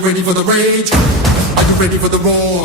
you ready for the rage? Are you ready for the roar?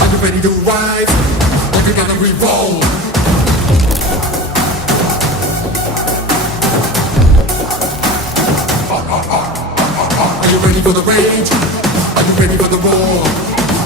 Are you ready to rise? Like you gotta revolve. Are you ready for the rage? Are you ready for the roar?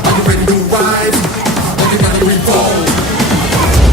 Are you ready to rise? Like you gotta revolve.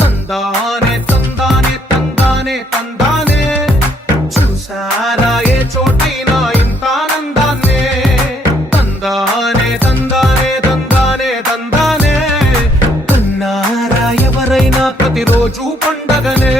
తందానే తందానే తందానే తందానే చూసారా ఏ చోటైనా ఇంత ఆనందాన్నే తందానే తందానే తందానే తందానే కన్నారా ఎవరైనా ప్రతిరోజు పండగనే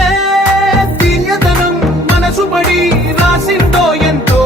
ఏ తీయదనం మనసు పడి రాసిందో ఎంతో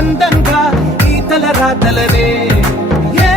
అందంగా ఈ తలరాతలనే ఏ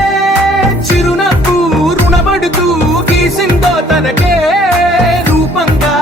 చిరునవ్వు రుణపడుతూ గీసిందో తనకే రూపంగా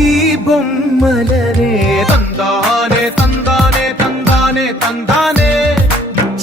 ఈ బొమ్మలనే తందానే తందానే తందానే తందానే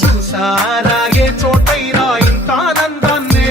చూసారా ఏ చోటైనా ఇంత ఆనందాన్నే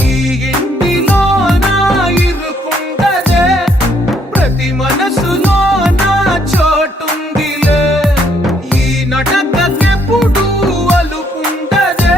ఈ ఇంటిలో నా ఇరుకుండదే ప్రతి మనసులో నా చోటుందిలే ఈ నటకెప్పుడు అలుకుండదే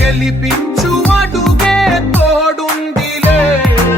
గెలిపించు అడుగే తోడుందిలే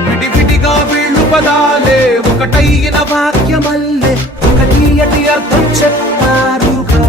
విడివిడిగా వీళ్ళు పదాలే ఒకటైన వాక్యమల్లే ఒక తీయటి అర్థం చెప్పారుగా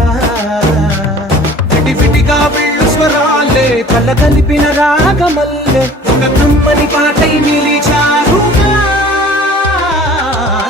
విడివిడిగా వీళ్ళు స్వరాలే కల కలిపిన రాగమల్లే ఒక కమ్మని పాటై నిలిచారుగా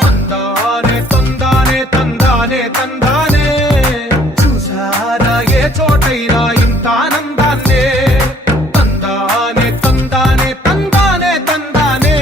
తందానే తందానే తందానే తందానే చూసారా ఏ చోటైనా ఇంత ఆనందాన్నే తందానే తందానే తందానే తందానే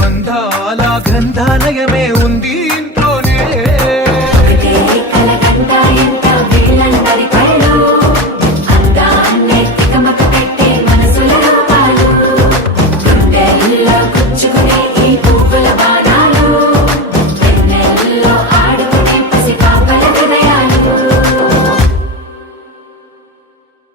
బంధాల గ్రంథాలయమే ఉంది